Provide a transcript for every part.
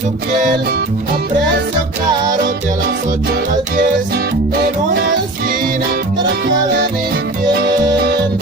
Su piel a precio caro, que a las 8 a las 10 en una esquina era joven y fiel.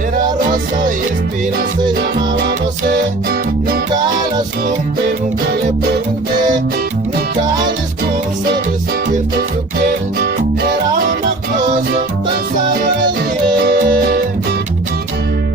Era rosa y espina, se llamaba, no sé, nunca la supe, nunca le pregunté, nunca discurso de su piel, era una cosa tan solo le diré.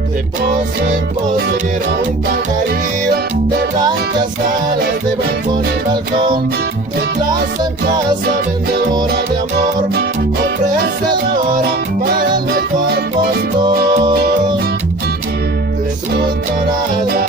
De pozo en pozo era un pajarillo, de blancas alas, de balcón en balcón, de plaza en plaza, vendedora de amor, ofrecedora para el mejor postor de su tonada.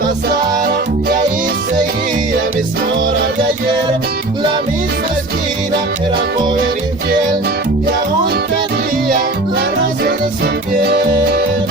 Pasaron y ahí seguía la misma hora de ayer, la misma esquina, era joven infiel y aún tenía la rosa de su piel.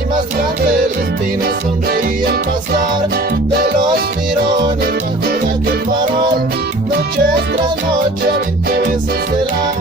Y más grande la espina sonreía al pasar de los mirones bajo de aquel farol. Noches tras noche 20 veces se la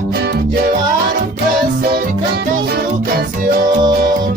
llevaron presa y cantó su canción.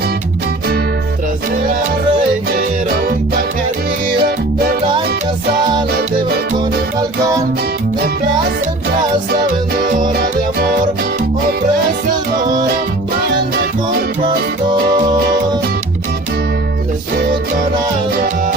Tras de la reguera un pajarillo, de blancas alas, de balcón en balcón, de plaza en plaza, vendedora de amor, ofrecedora para el mejor postor de su tonada.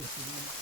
Yes,